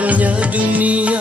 Terangnya dunia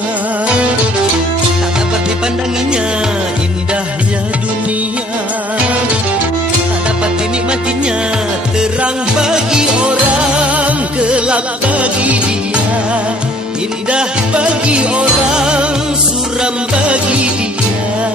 tak dapat dipandanginya, indahnya dunia tak dapat dinikmatinya. Terang bagi orang, gelap bagi dia. Indah bagi orang, suram bagi dia.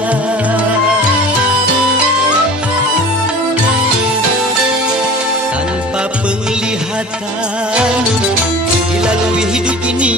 Tanpa penglihatan dilalui hidup ini,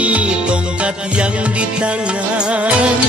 tongkat yang di tangan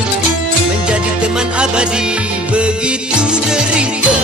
menjadi teman abadi. Begitu derita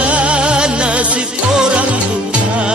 nasib orang buta,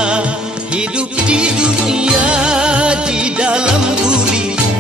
hidup di dunia di dalam gulita.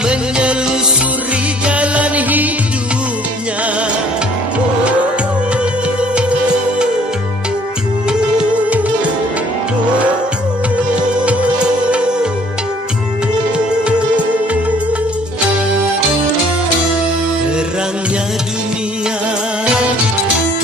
Menelusuri jalan hidupnya. Terangnya dunia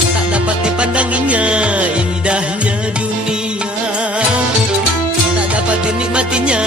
tak dapat dipandanginya, indahnya dunia tak dapat dinikmatinya.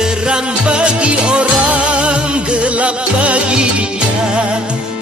Terang bagi orang, gelap bagi dia.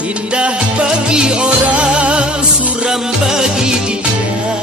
Indah bagi orang, suram bagi dia.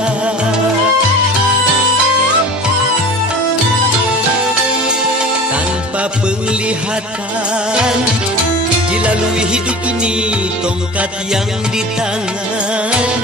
Tanpa penglihatan dilalui hidup ini, tongkat yang di tangan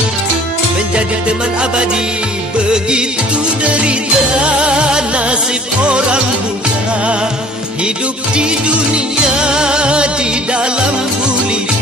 menjadi teman abadi. Begitu derita nasib orang buta, hidup di dunia di dalam gulita.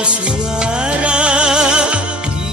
Suara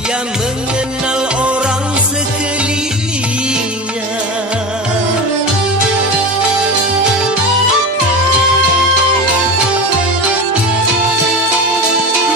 dia mengenal orang sekelilingnya.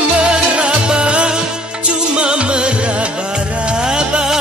Meraba, cuma meraba-raba,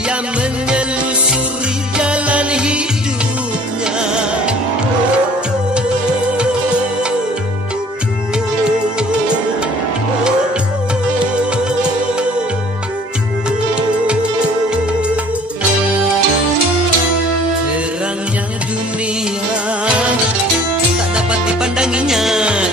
dia menelusuri jalan hidupnya.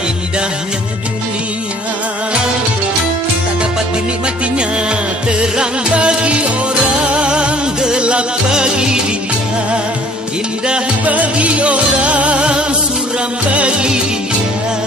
Indahnya dunia tak dapat dinikmatinya. Terang bagi orang, gelap bagi dia. Indah bagi orang, suram bagi dia.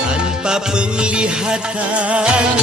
Tanpa penglihatan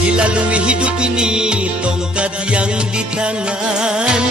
dilalui hidup ini, tongkat yang di tangan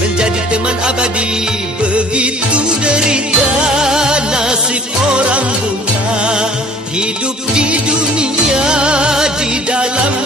menjadi teman abadi. Begitu derita nasib orang buta, hidup di dunia di dalam